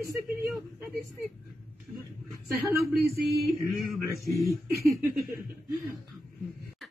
that is the video. That is it. Say hello, Blissy. Hello, Blissy.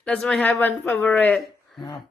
That's my heaven favorite.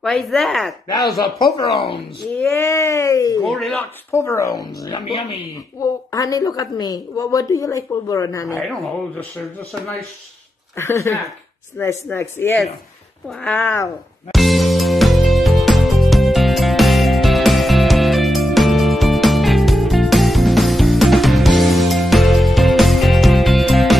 Why is that? That was a pulverons. Yay! Goldilocks pulverons. Yummy, yummy. Well, honey, look at me. What do you like pulveron, honey? I don't know. Just a nice snack. Nice snacks, yes. Yeah. Wow.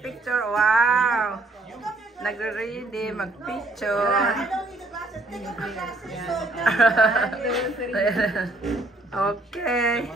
Picture. Wow. Nagre-ready, mag-picture. Okay.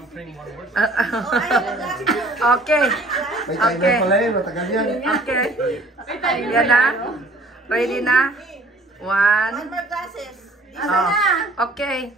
Okay. Okay. Yan na. Ready na? One. Okay.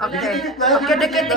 Okay. Okay, dikit.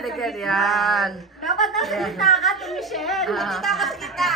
Dikit. Yan. Dapat nasa gitna ka, Michelle. Dikit ka sa gitna.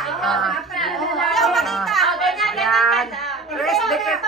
Yan. Press, dikit.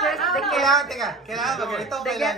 Kailangan ba ganito? Dikit.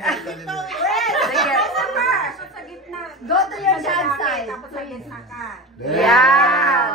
Go to your dad's side. Tapos sa gitna ka. Yan.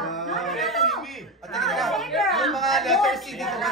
Yung mga letter C dito ka.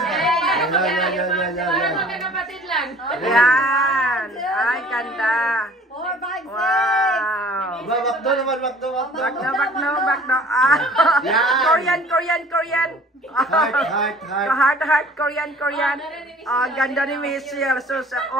Parang magkakapatid lang. Yan. Ay, ganda. 4, 5, 6. Wow. Bakdo naman, bakdo. Bakno. Ah. Korean. Heart, Korean. Ah, ganda ni Michelle. Sus. Wow.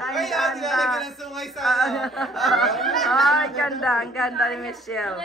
Ay, tinalagyan ng sungay sa Ay, ganda. Ang ganda ni Michelle.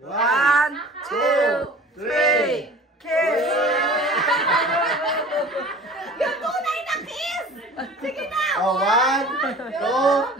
One, two, three. Kiss. Yung tunay na kiss! Sige na! Oh, 1,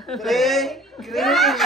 2, 3, Chris!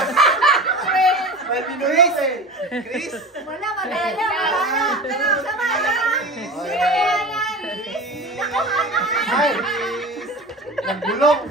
May binulis eh! Chris! Wala, madaya! Sama! Ay! Nagbulong!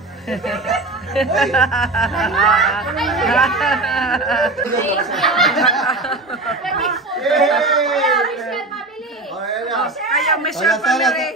Kayo, Michelle family.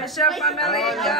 Michelle family, go.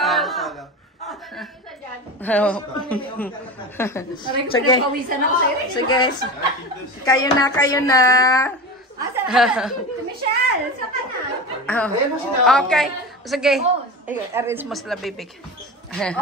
Sige. Kayo na. Michelle, saan ka na? Okay. Sige. Arrange mo sila, bibig.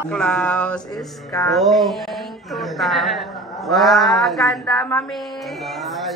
Klaus is coming to town. Wow, ganda, mami.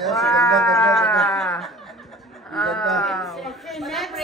Wow.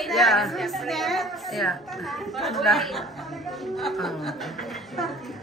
Yeah. Ganda.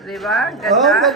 Diba? Ganda.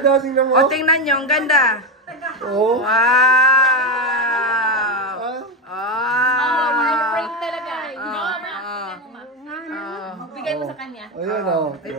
O, tingnan nyo, ang ganda. Wow. Bigay mo sa kanya. Ayun o. Okay,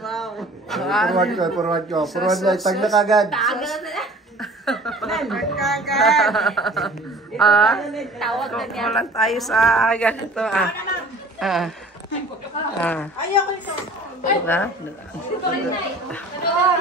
wow. Forward ko. Forward na, tag na kagad. Kumulan tayo sa ganito. Ayaw ko ito. Diba?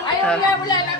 Ayaw, wala lang.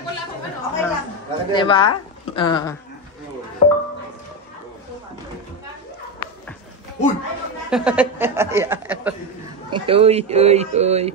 Okay lang. Diba? Uy. Uy.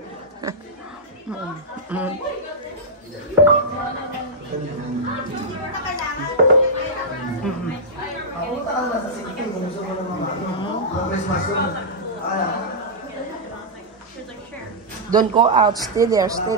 Don't go out. Stay there. Stay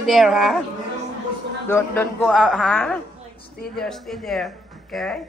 there, huh? Don't go out, huh? Stay there. Okay?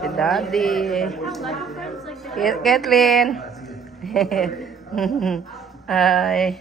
Si Daddy. Kathleen. Ay.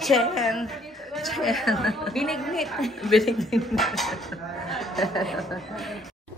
Chen. Binignit.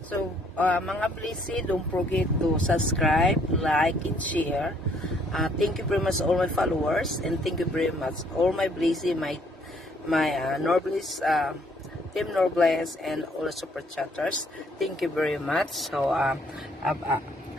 So, mga Blissy, don't forget to subscribe, like, and share. Thank you very much all my followers, and thank you very much all my Blissy, my Norbliss Team Nobles and all the super chatters. Thank you very much. So,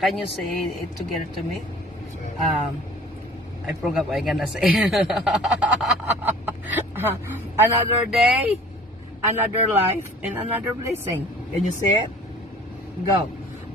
can you say it together to me? I forgot what I'm gonna say. Another day, another life, and another blessing. Can you say it? Go.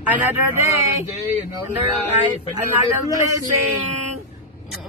Another day, another life, another blessing.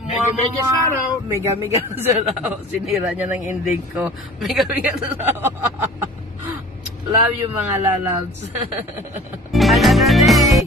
Mega shout out. Mega shout out. Sinira niya ng ending ko. Mega shout out. Love you mga lalabs. Another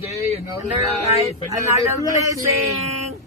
day, another life, another blessing.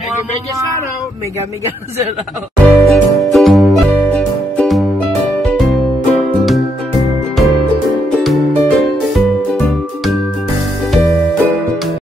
Mega shout out. Mega shout out.